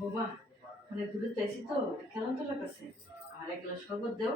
বোমা অনেক দূরে চাইছি তো কেমন তো লাগতেছে। আর এক গ্লাস শরবত দাও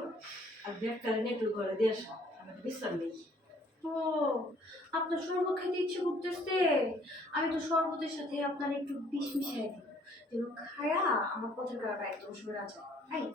আর ব্যাগটা নিয়ে একটু ঘরে দিয়ে আসো, আমি তো বিশ্রাম নেই। ও, আপনার শরবত খেতে ইচ্ছে করতেছে। আমি তো শরবতের সাথে আপনার একটু বিষ মিশিয়ে দিব, যেন খায়া আমার পথের কাটা একদম সরে আছে। এই,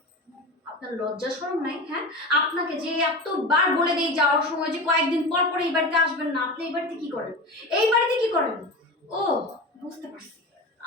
আপনার লজ্জা শরম নাই? হ্যাঁ, আপনাকে যে এতবার বলে দিই যাওয়ার সময় যে কয়েকদিন পর পর এই বাড়িতে আসবেন না, আপনি এই বাড়িতে কি করেন? এই বাড়িতে কি করেন? ও, বুঝতে পারছি।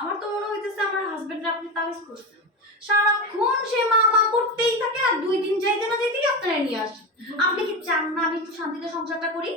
আমার তো মনে হইতেছে আমার হাজবেন্ডরা আপনি তাবিজ করছেন। সারাক্ষণ সে মা মা করতেই থাকে, আর 2 দিন যাইতে না যেতেই আপনারা নিয়ে আসে। আপনি কি চান না আমি একটু শান্তিতে সংসারটা করি?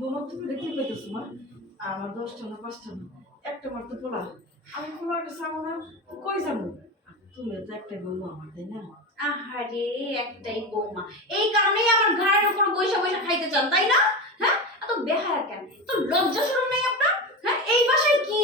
বোমা তুমি দেখি পেতেছো মা, আমার 10টা না 5টা না একটা মাত্র পোলা, আমি পোলাটা চাবো না, কই যাবো? তুমি তো একটাই বলবো আমার, তাই না? আহারে, একটাই বৌমা, এই কারণেই আমার ঘাড়ের উপর বৈশা বৈশা খাইতে চান, তাই না? হ্যাঁ, এত বেহায়া কেন? তো লজ্জা শরম নেই আপনার? হ্যাঁ, এই বাসায় কি?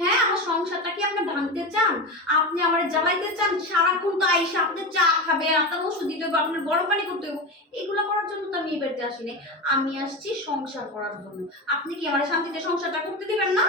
হ্যাঁ, আমার সংসারটা কি আপনি ভাঙতে চান? আপনি আমার জ্বালাইতে চান? সারাক্ষণ তো আইসা আপনি চা খাবে, আপনার ওষুধ দিতে হবে, আপনার গরম পানি করতে হবে। এগুলো করার জন্য তো আমি এই বাড়িতে আসি নাই। আমি আসছি সংসার করার জন্য। আপনি কি আমার শান্তিতে সংসারটা করতে দিবেন না?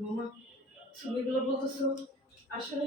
বোমা তুমি এগুলো বলতেছো আসলে?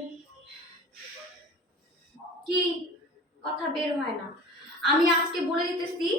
কি কথা বের হয় না? আমি আজকে বলে দিতেছি,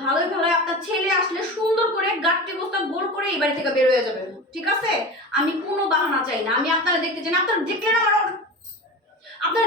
ভালোই ভালোই আপনার ছেলে আসলে সুন্দর করে গাঁটটি বস্তা গোল করে এই বাড়ি থেকে বের হয়ে যাবেন, ঠিক আছে? আমি কোনো বাহানা চাই না। আমি আপনারা দেখতে চাই না। আপনারা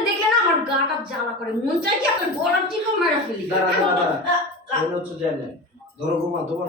দেখলে না আমার গাটা জ্বালা করে, মন চাই কি আপনার গলার টিপা মেরে ফেলি। দাঁড়া দাঁড়া দাঁড়া, মনে হচ্ছে জানেন ধরো বোমা তোমার